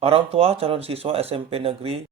Orang tua calon siswa SMP Negeri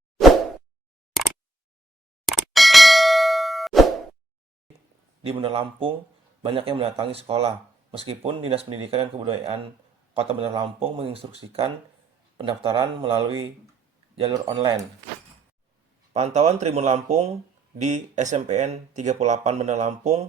di Bandar Lampung banyak yang mendatangi sekolah, meskipun Dinas Pendidikan dan Kebudayaan Kota Bandar Lampung menginstruksikan pendaftaran melalui jalur online. Pantauan Tribun Lampung di SMPN 38 Bandar Lampung,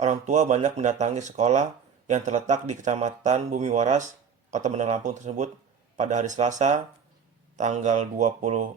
orang tua banyak mendatangi sekolah yang terletak di Kecamatan Bumi Waras, Kota Bandar Lampung tersebut pada hari Selasa, tanggal 24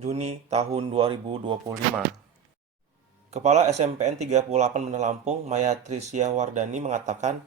Juni tahun 2025. Kepala SMPN 38 Bandar Lampung, Maya Trisya Wardani mengatakan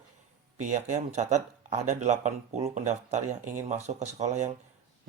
pihaknya mencatat ada 80 pendaftar yang ingin masuk ke sekolah yang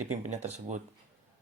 dipimpinnya tersebut.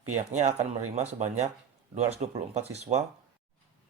Pihaknya akan menerima sebanyak 224 siswa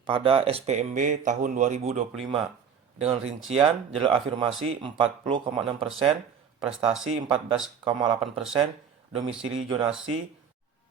pada SPMB tahun 2025 dengan rincian jalur afirmasi 40,6%, prestasi 14,8%, domisili zonasi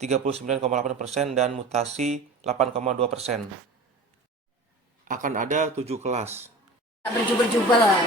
39,8% dan mutasi 8,2%. Akan ada 7 kelas. Berjubel-jubel lah.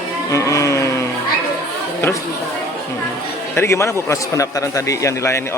Terus, tadi gimana Bu proses pendaftaran tadi yang dilayani